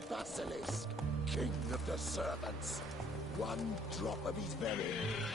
the Basilisk, king of the serpents. One drop of his venom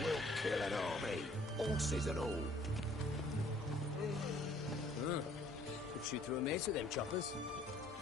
will kill an army, horses and all. Could shoot through a mace with them choppers.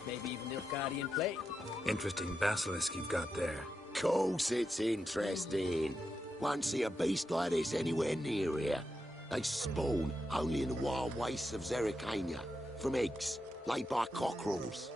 Maybe even the Guardian plate. Interesting basilisk you've got there. Course it's interesting. Won't see a beast like this anywhere near here. They spawn only in the wild wastes of Zerrikania, from eggs laid by cockerels.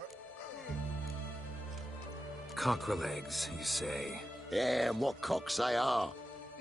Cockerel eggs, you say? Yeah, and what cocks they are.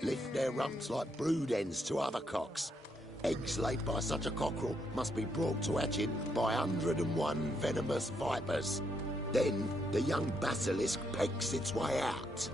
Lift their rumps like brood hens to other cocks. Eggs laid by such a cockerel must be brought to hatching by 101 venomous vipers. Then the young basilisk pegs its way out.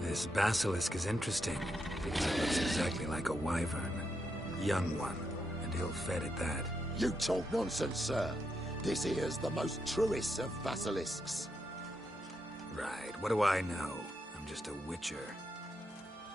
This basilisk is interesting, because it looks exactly like a wyvern. Young one, and ill-fed at that. You talk nonsense, sir. This here's the most truest of basilisks. Right, what do I know? I'm just a witcher.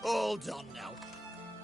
Hold on now.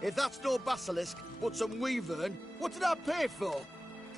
If that's no basilisk, but some wyvern, what did I pay for?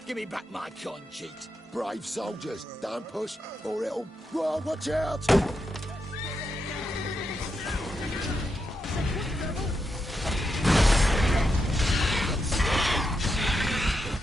Give me back my coin, cheat. Brave soldiers, don't push, or it'll... Whoa, watch out!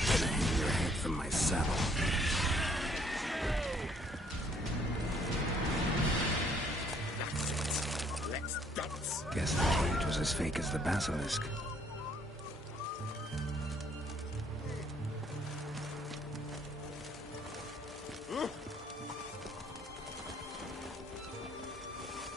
Hang your head from my saddle. Let's dance. Guess the cage was as fake as the basilisk.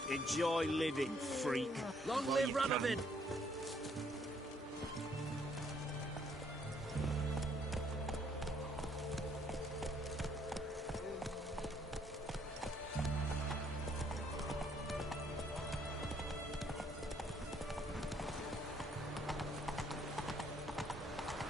Enjoy living, freak. Long live Ranovid!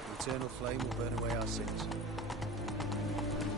The eternal flame will burn away our sins.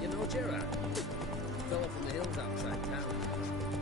You know Gerard? Fell from the hills outside town.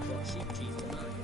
Brought sheep cheese to market.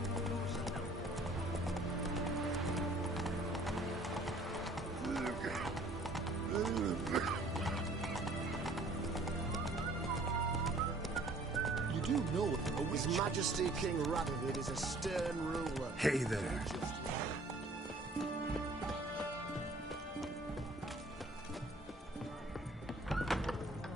You do know His Majesty King Radovid is a stern ruler. Hey there.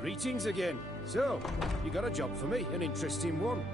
Greetings again. So, you got a job for me, an interesting one.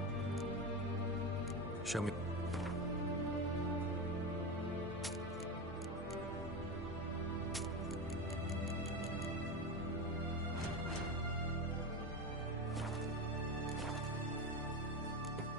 Show me.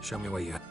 Show me what you have.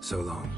So long.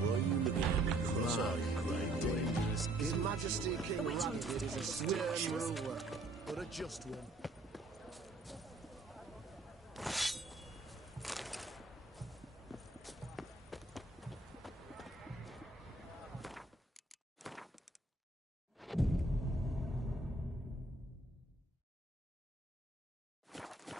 Why are you looking at me cross-eyed, Grey Dangerous? His Majesty King Radovid is a stern ruler, but a just one.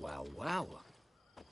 Well, well.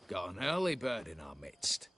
Got an early bird in our midst.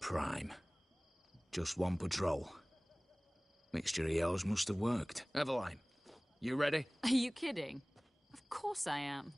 Prime. Just one patrol. Mixture of yours must have worked. Eveline, you ready? Are you kidding? Of course I am.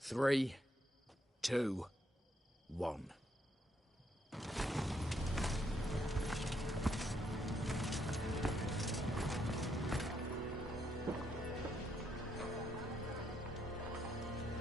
Three, two, one.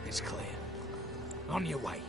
It's clear. On your way.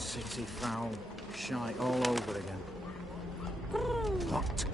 city foul shite all over again. What?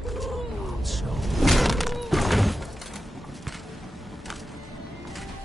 Not so.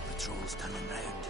Patrol's turning round.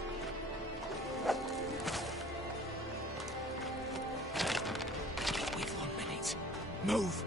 We've 1 minute. Move!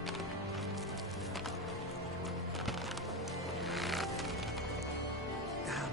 Damn.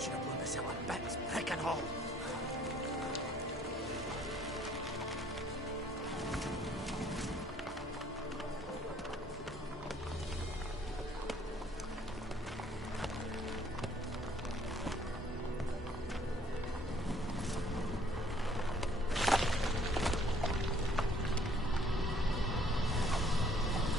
Should have blown this out of bits. Frickin' hole.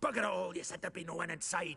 Bugger all, you said there'd be no one inside.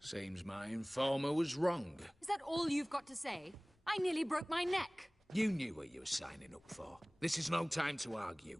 Seems my informer was wrong. Is that all you've got to say? I nearly broke my neck. You knew what you were signing up for. This is no time to argue.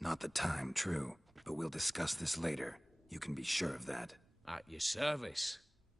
Not the time, true. But we'll discuss this later. You can be sure of that. At your service,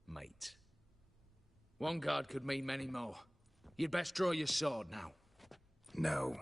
mate. One guard could mean many more. You'd best draw your sword now. No.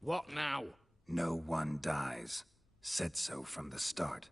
What now? No one dies. Said so from the start.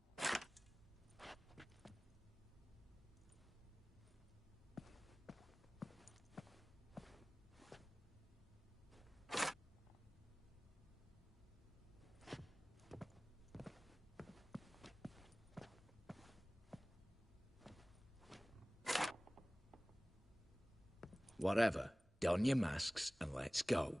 Whatever. Don your masks and let's go.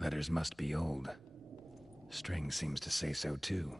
Letters must be old. String seems to say so too.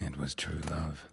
It was true love.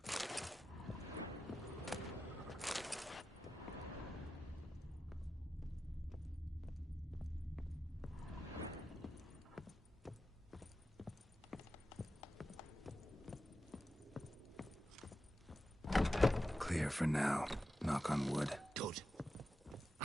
Clear for now. Knock on wood. Good.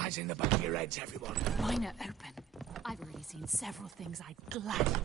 Eyes in the back of your heads, everyone. Mine are open. I've already seen several things I'd gladly...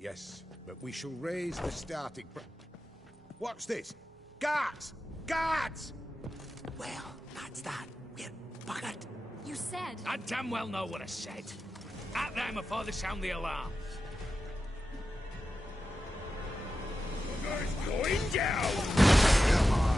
Yes, but we shall raise the starting... What's this? Guards! Guards! Well, that's that. We're buggered. You said... I damn well know what I said. At them before they sound the alarm. Guys going down! Come on!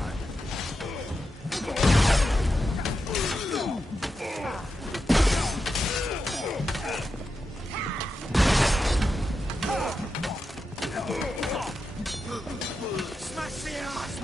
Smash the ass,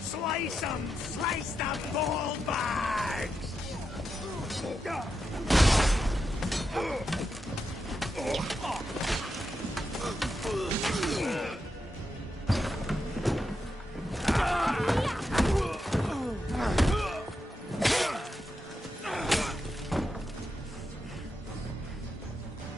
Slice them! Slice the ball bags!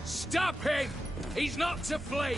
Stop him! He's not to flee!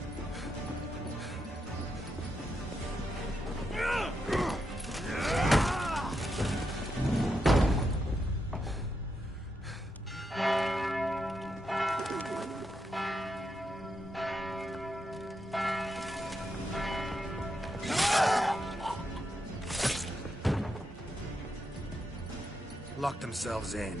locked themselves in.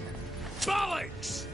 Bollocks!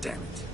Damn it.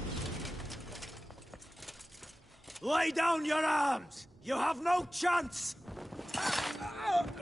Lay down your arms! You have no chance!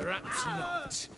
Perhaps not.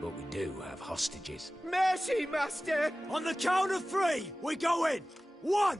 But we do have hostages. Mercy, Master! On the count of 3, we go in! 1,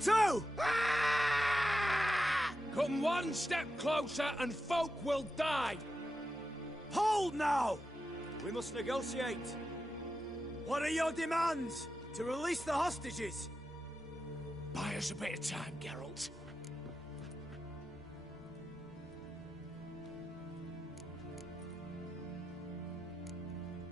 2... Come one step closer and folk will die! Hold now! We must negotiate. What are your demands? To release the hostages? Buy us a bit of time, Geralt.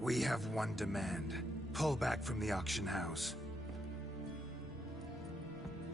We have one demand. Pull back from the auction house.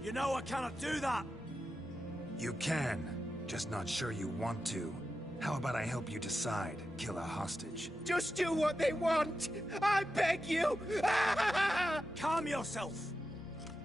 You know I cannot do that! You can, just not sure you want to. How about I help you decide, kill a hostage? Just do what they want! I beg you! Calm yourself!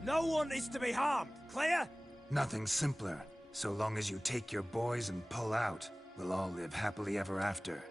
No one is to be harmed, clear? Nothing simpler. So long as you take your boys and pull out, we'll all live happily ever after.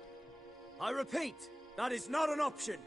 I repeat, that is not an option.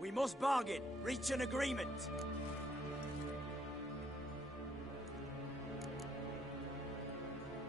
We must bargain, reach an agreement.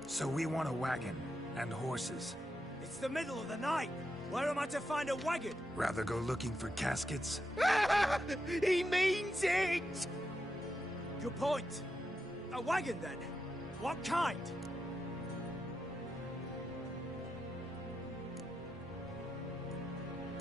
So we want a wagon, and horses. It's the middle of the night. Where am I to find a wagon? Rather go looking for caskets? He means it! Good point. A wagon, then? What kind?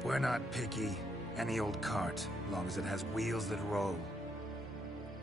We're not picky. Any old cart, long as it has wheels that roll.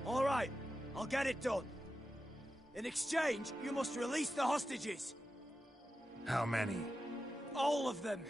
All right, I'll get it done. In exchange, you must release the hostages. How many? All of them.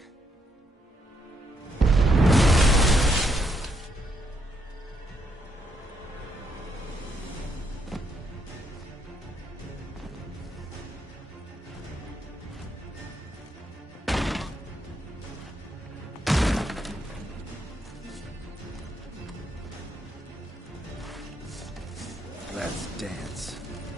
Let's dance.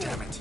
Damn it.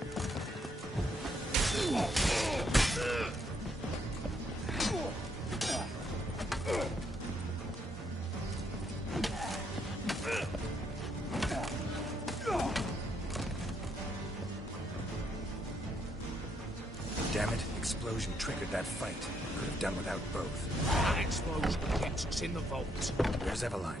Damn it, explosion triggered that fight. Could have done without both. That explosion gets us in the vault. Where's Eveline?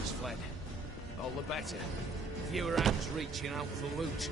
He's fled. All the better. Fewer hands reaching out for loot.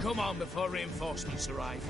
Come on before reinforcements arrive.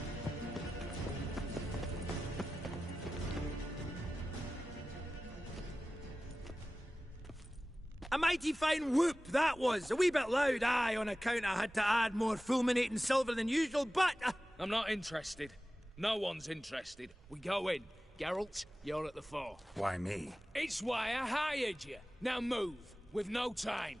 mighty fine whoop, that was. A wee bit loud, aye, on account I had to add more fulminating silver than usual, but... I'm not interested. No one's interested. We go in. Geralt, you're at the fore. Why me? It's why I hired you. Now move. We've no time.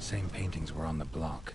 Same paintings were on the block.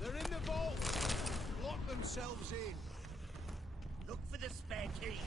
They're in the vault! Lock themselves in. Look for the spare key.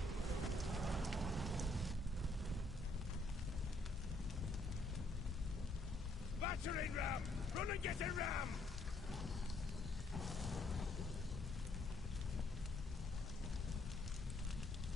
Battering ram! Run and get a ram!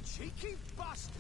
Cheeky bastard!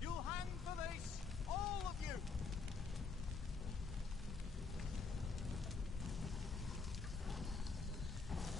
You'll hang for this, all of you!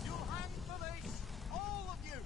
You'll hang for this, all of you!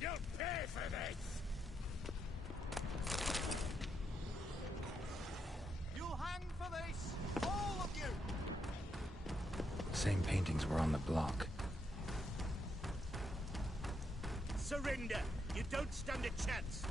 You'll pay for this! You'll hang for this, all of you! Same paintings were on the block. Surrender. You don't stand a chance.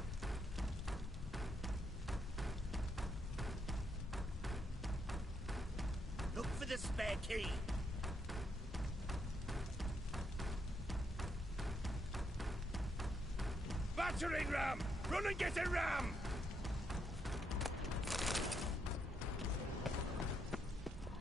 Look for the spare key. Battering ram! Run and get a ram!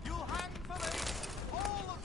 You'll hang for this, all of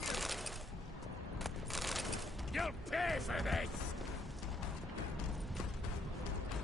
you! You'll pay for this!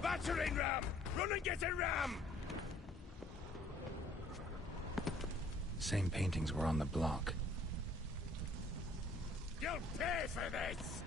Battering ram! Run and get a ram! Same paintings were on the block. You'll pay for this!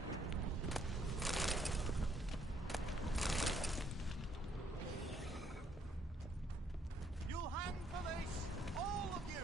You'll hang for this, all of you!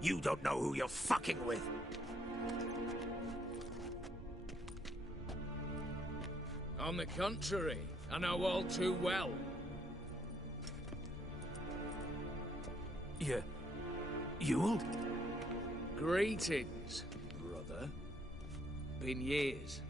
You don't know who you're fucking with. On the contrary, I know all too well. You'll? Greetings, brother. Been years.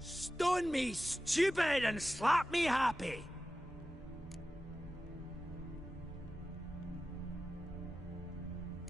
Stone me stupid and slap me happy!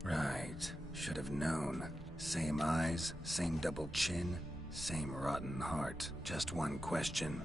Right. Should have known. Same eyes, same double chin, same rotten heart. Just one question.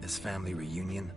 This family reunion?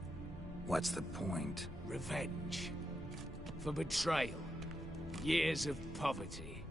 What's the point? Revenge. For betrayal. Years of poverty.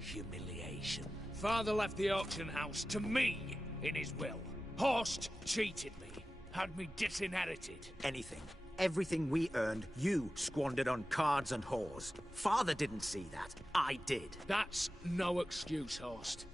Humiliation. Father left the auction house to me in his will. Horst cheated me. Had me disinherited. Anything. Everything we earned, you squandered on cards and whores. Father didn't see that. I did. That's no excuse, Horst.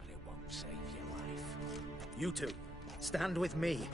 And it won't save your life. You two, stand with me.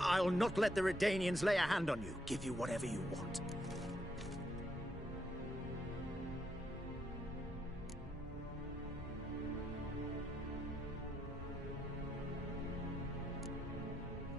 I'll not let the Redanians lay a hand on you. Give you whatever you want.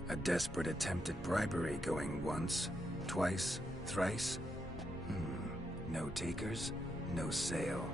A desperate attempt at bribery going once, twice, thrice. No takers, no sale.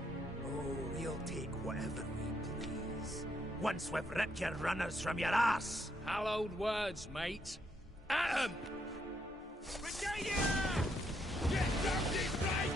Oh, we'll take whatever we please. Once we've ripped your runners from your ass! Hallowed words, mate. At 'em! Brigadier! Get down this right!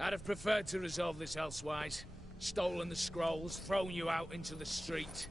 I'd have preferred to resolve this elsewise. Stolen the scrolls, thrown you out into the street.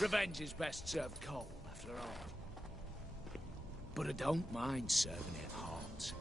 Revenge is best served cold, after all. But I don't mind serving it hot.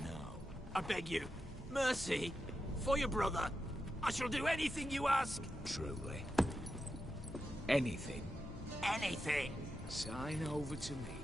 No. I beg you, mercy, for your brother. I shall do anything you ask. Truly. Anything. Anything. Sign over to me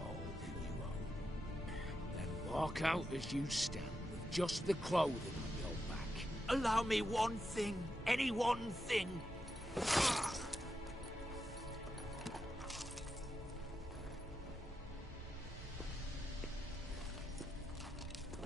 all you own. Then walk out as you stand, with just the clothing on your back. Allow me one thing. Any one thing.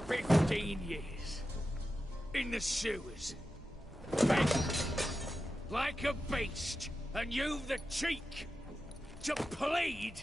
15 years. In the sewers. Begging. Like a beast. And you've the cheek to plead.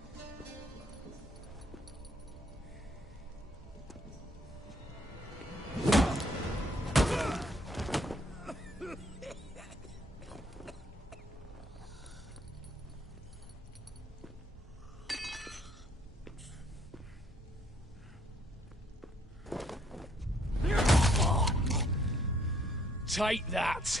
Take that.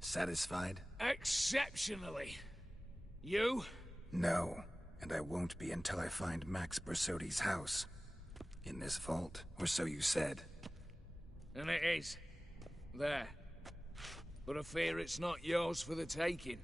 Satisfied? Exceptionally. You? No, and I won't be until I find Max Bersodi's house. In this vault, or so you said. And it is. There. But I fear it's not yours for the taking.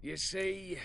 You see,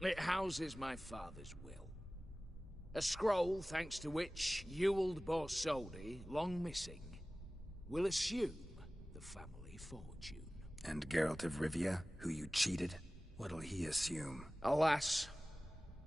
it houses my father's will. A scroll thanks to which Ewald Borsodi, long missing, will assume the family fortune. And Geralt of Rivia, who you cheated, what'll he assume? Alas,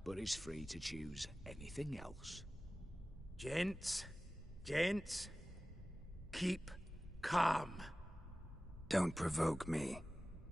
but he's free to choose anything else. Gents, keep calm. Don't provoke me.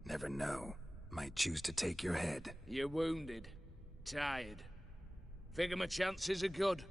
Never know. Might choose to take your head. You're wounded. Tired. Figure my chances are good.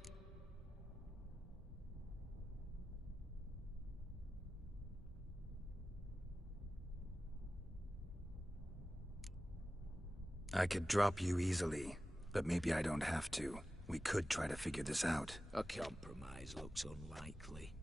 I could drop you easily, but maybe I don't have to. We could try to figure this out. A compromise looks unlikely.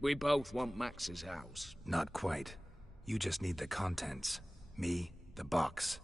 We both want Max's house. Not quite. You just need the contents. Me, the box.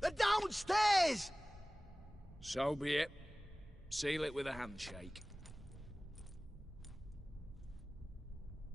They're downstairs! So be it. Seal it with a handshake.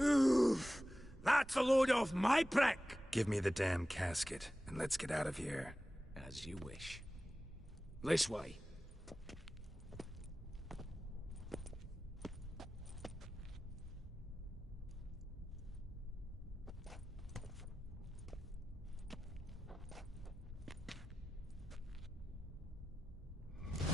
Oof! That's a load off my prick! Give me the damn casket, and let's get out of here. As you wish. This way.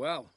Well,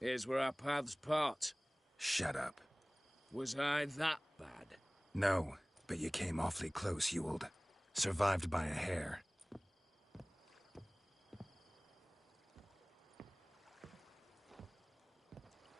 here's where our paths part. Shut up. Was I that bad? No, but you came awfully close, Ewald. Survived by a hair.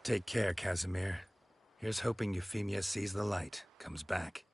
Take care, Casimir. Here's hoping Euphemia sees the light, comes back.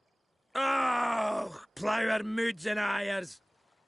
Oh, ploughed moods and ires.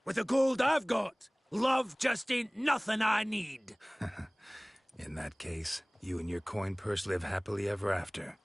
With the gold I've got, love just ain't nothing I need. In that case, you and your coin purse live happily ever after.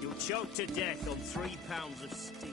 You'll choke to death on 3 pounds of steel.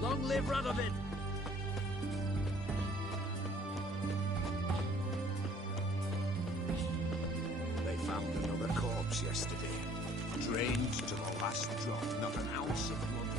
Long live Radovid! They found another corpse yesterday. Drained to the last drop, not an ounce of blood.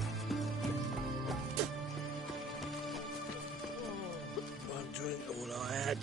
One drink, all I had.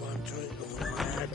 One drink, all I had.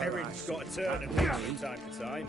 Erin's got a turn and hit from time to time.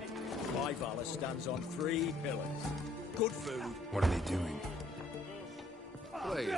My valor stands on 3 pillars. Good food. What are they doing? Wait.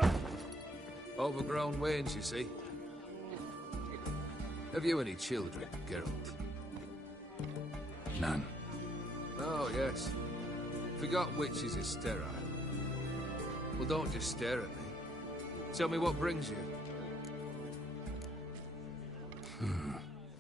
Overgrown wains, you see. Have you any children, Geralt? None. Oh, yes. Forgot witches is sterile. Well, don't just stare at me. Tell me what brings you.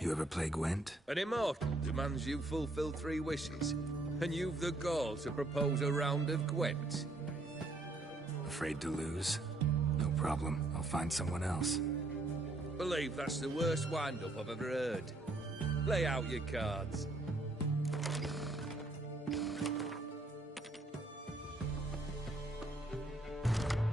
You ever play Gwent? An immortal demands you fulfill 3 wishes, and you've the gall to propose a round of Gwent. Afraid to lose? No problem. I'll find someone else. Believe that's the worst wind-up I've ever heard. Lay out your cards.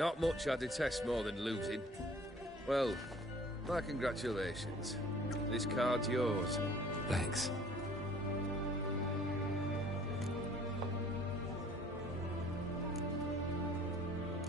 Not much I detest more than losing. Well, my congratulations. This card's yours. Thanks.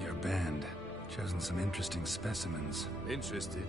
Your band. Chosen some interesting specimens. Interested?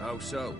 How so?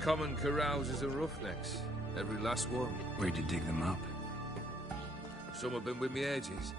Common carousers and roughnecks. Every last one. Where'd you dig them up? Some have been with me ages.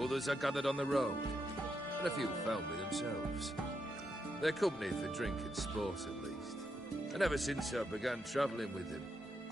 Others I gathered on the road. And a few found me themselves. They're company for drink and sport, at least. And ever since I began travelling with them,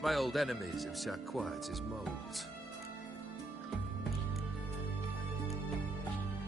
my old enemies have sat quiet as moles.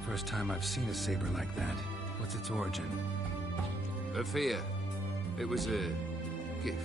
First time I've seen a saber like that. What's its origin? A fear. It was a gift.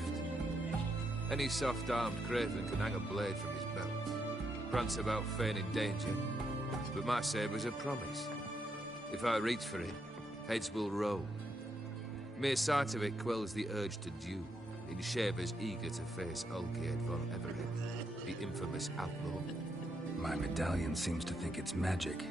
Any soft-armed craven can hang a blade from his belt. Prance about feigning danger. But my saber's a promise. If I reach for it, heads will roll. Mere sight of it quells the urge to duel, in shavers eager to face Olgierd von Everett, the infamous outlaw. My medallion seems to think it's magic.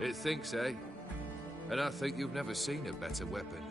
It thinks, eh? And I think you've never seen a better weapon.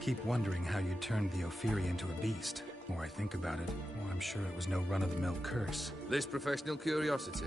Keep wondering how you turned the Ophiri into a beast. The more I think about it, the more I'm sure it was no run-of-the-mill curse. This professional curiosity,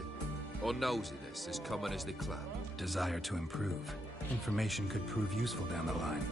or nosiness as common as the clown? Desire to improve. Information could prove useful down the line.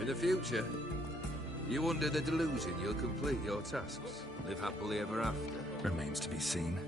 In the future, you under the delusion you'll complete your tasks, live happily ever after. Remains to be seen.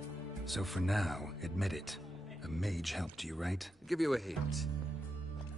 So for now, admit it. A mage helped you, right? I'll give you a hint.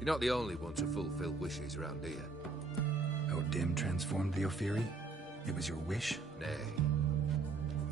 You're not the only one to fulfill wishes around here. O'Dim transformed the Ophiri? It was your wish? Nay.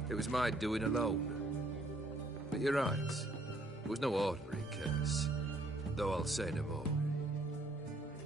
It was my doing alone. But you're right. It was no ordinary curse. Though I'll say no more.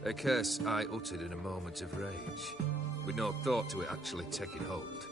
A curse I uttered in a moment of rage, with no thought to it actually taking hold.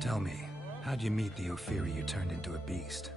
Tell me, how'd you meet the Ophiri you turned into a beast?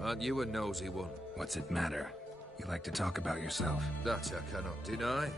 Aren't you a nosy one? What's it matter? You like to talk about yourself. That I cannot deny.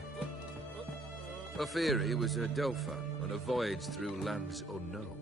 Ophiri was a Dauphin on a voyage through lands unknown,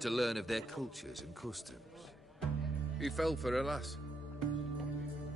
to learn of their cultures and customs. He fell for a lass.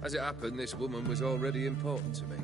As it happened, this woman was already important to me.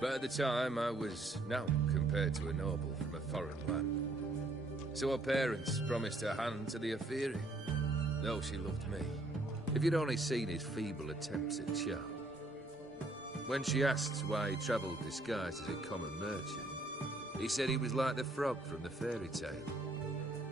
But at the time, I was now compared to a noble from a foreign land. So her parents promised her hand to the Ophiri, though she loved me. If you'd only seen his feeble attempts at charm. When she asked why he travelled disguised as a common merchant, he said he was like the frog from the fairy tale.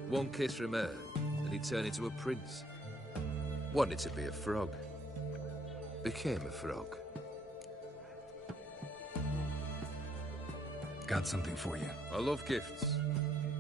One kiss from her, and he turned into a prince. Wanted to be a frog. Became a frog. Got something for you. I love gifts,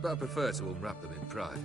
but I prefer to unwrap them in private.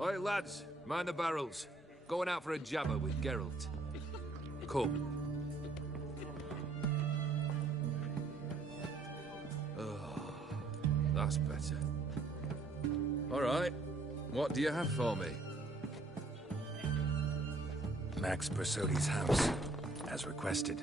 Oi, lads, mind the barrels. Going out for a jabber with Geralt. Come. Oh, that's better. All right, what do you have for me? Max Bersodi's house, as requested.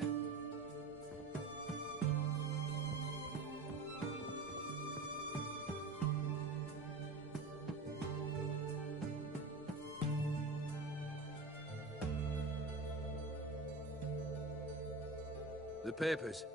The papers,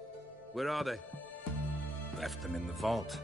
where are they? Left them in the vault.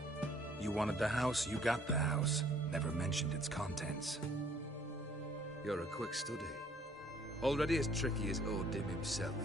You wanted the house, you got the house. Never mentioned its contents. You're a quick study. Already as tricky as O'Dim himself.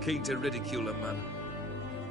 Keen to ridicule a man.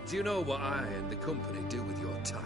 Do you know what I and the company do with your type?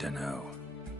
Dunno.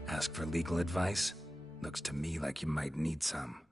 Ask for legal advice? Looks to me like you might need some.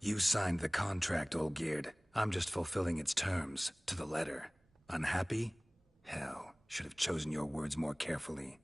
You signed the contract, Olgierd. I'm just fulfilling its terms, to the letter. Unhappy? Hell, should have chosen your words more carefully.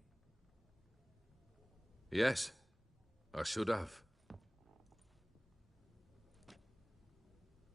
Yes, I should have.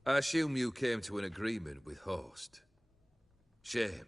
I assume you came to an agreement with Horst. Shame.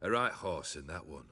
A right horse in that one.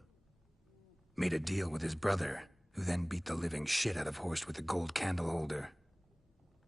Made a deal with his brother, who then beat the living shit out of Horst with the gold candle holder.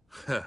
Huh.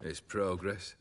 It's progress.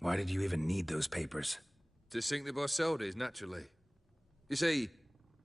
Why did you even need those papers? To sink the Borsodis, naturally. You see,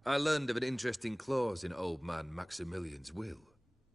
I learned of an interesting clause in old man Maximilian's will.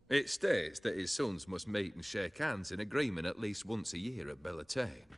It states that his sons must meet and shake hands in agreement at least once a year at Bellartane.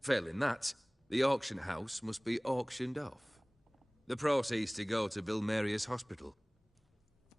Failing that, the auction house must be auctioned off. The proceeds to go to Vilmeria's hospital.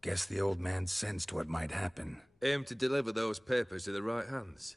Guess the old man sensed what might happen. Aimed to deliver those papers to the right hands.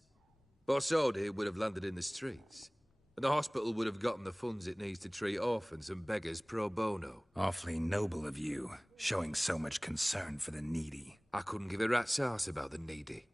Borsodi would have landed in the streets. And the hospital would have gotten the funds it needs to treat orphans and beggars pro bono. Awfully noble of you, showing so much concern for the needy. I couldn't give a rat's ass about the needy.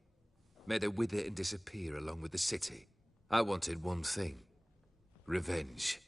May they wither and disappear along with the city. I wanted one thing. Revenge.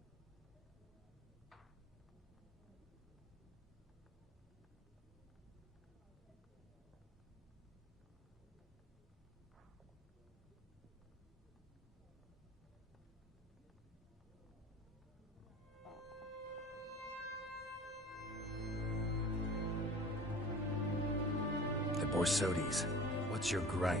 Borsodis, what's your gripe?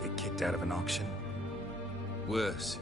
Get kicked out of an auction? Worse.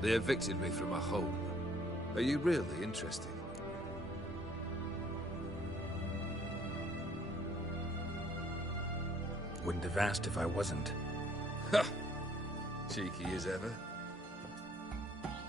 They evicted me from my home. Are you really interested? Wouldn't have asked if I wasn't. Ha! Cheeky as ever.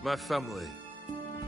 My family,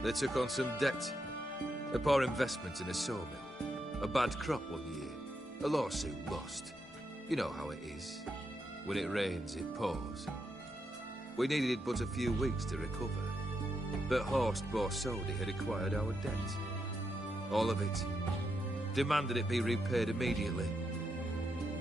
they took on some debt. A poor investment in a sawmill. A bad crop one year. A lawsuit lost. You know how it is. When it rains, it pours. We needed but a few weeks to recover. But Horst Borsodi had acquired our debt. All of it. Demanded it be repaid immediately.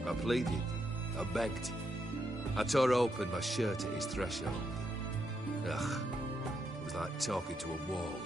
I pleaded. I begged. I tore open my shirt at his threshold. Ugh. It was like talking to a wall.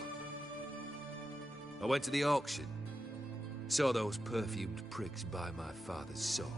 I went to the auction. Saw those perfumed pricks buy my father's sword.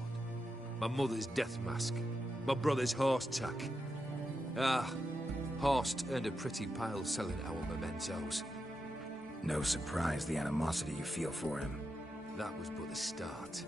My mother's death mask. My brother's horse tack. Ah, Horst earned a pretty pile selling our mementos. No surprise the animosity you feel for him. That was but the start.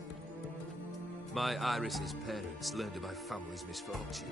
My Iris's parents learned of my family's misfortune.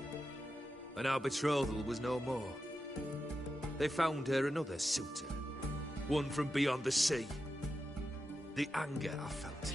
And our betrothal was no more. They found her another suitor. One from beyond the sea. The anger I felt.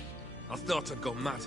I thought I'd gone mad.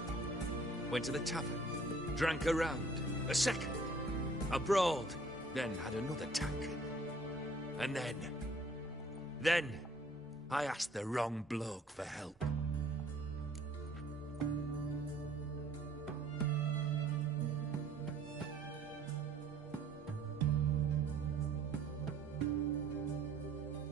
Went to the tavern, drank a round, a second, I brawled, then had another tank. And then, I asked the wrong bloke for help.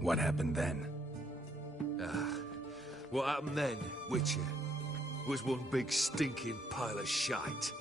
What happened then? What happened then, Witcher, was one big stinking pile of shite.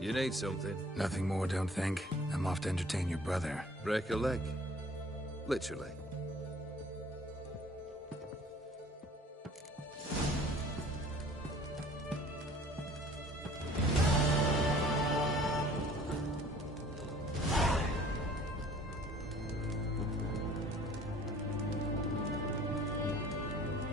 You need something? Nothing more, don't think. I'm off to entertain your brother. Break a leg? Literally.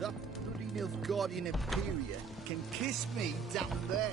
That bloody Nilfgaardian Imperia can kiss me down there.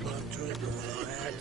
Blood drip on my head.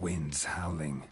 Winds howling.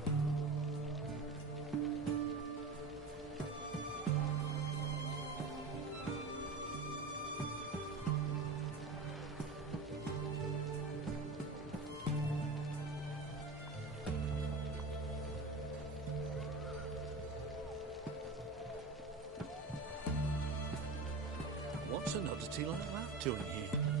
What's an oddity like that doing here?